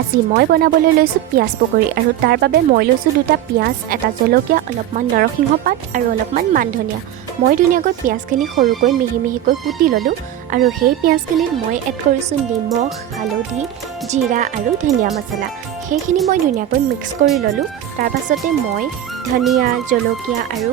আজি মই বনাবলৈ লৈছোঁ পিঁয়াজ পকৰি আৰু তাৰ বাবে মই লৈছোঁ 2টা পিঁয়াজ, এটা জলকীয়া, অলপমান নৰসিংহ পাত আৰু অলপমান মান ধনিয়া। মই ধুনীয়াকৈ পিঁয়াজখিনি সৰুকৈ মিহি মিহিকৈ কুটি ল'লোঁ আৰু সেই পিঁয়াজখিনিত মই এড কৰিছোঁ নিমখ, হালধি, জিৰা আৰু ধনিয়া মছলা। সেইখিনি মই ধুনীয়াকৈ মিক্স কৰি ল'লোঁ। তাৰ পাছতে মই ধনিয়া, জলকীয়া আৰু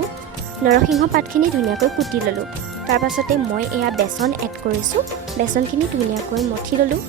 নৰসিংহ পাতখিনি ধুনীয়াকৈ কুটি ল'লোঁ। তাৰ পাছতে মই এয়া বেচন এড কৰিছোঁ। বেচনখিনি ধুনীয়াকৈ মঠি ল'লোঁ।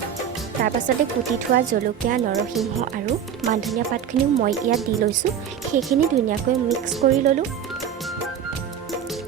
তাৰ পাছতে কুটি থোৱা জলকীয়া, নৰসিংহ আৰু মান ধনিয়া পাতখিনিও মই ইয়াত দি লৈছোঁ। সেইখিনি ধুনীয়াকৈ মিক্স কৰি ল'লোঁ।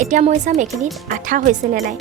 এতিয়া মই চাম এইখিনিত আঠা হৈছে নে নাই।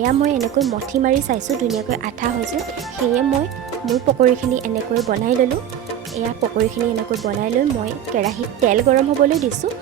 এয়া মই এনেকৈ মঠি মাৰি চাইছোঁ, ধুনীয়াকৈ আঠা হৈছে। সেয়ে মই মোৰ পকৰিখিনি এনেকৈ বনাই ল'লোঁ। এয়া পকৰিখিনি এনেকৈ বনাই লৈ মই কেৰাহীত তেল গৰম হ'বলৈ দিছোঁ।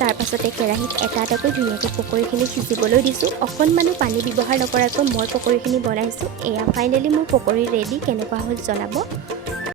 তাৰ পাছতে কেৰাহীত এটা এটাকৈ ধুনীয়াকৈ পকৰিখিনি সিজিবলৈ দিছোঁ। অকণমানো পানী ব্যৱহাৰ নকৰাকৈ মই পকৰিখিনি বনাইছোঁ। এয়া ফাইনেলি মোৰ পকৰি ৰেডি। কেনেকুৱা হ'ল জনাব।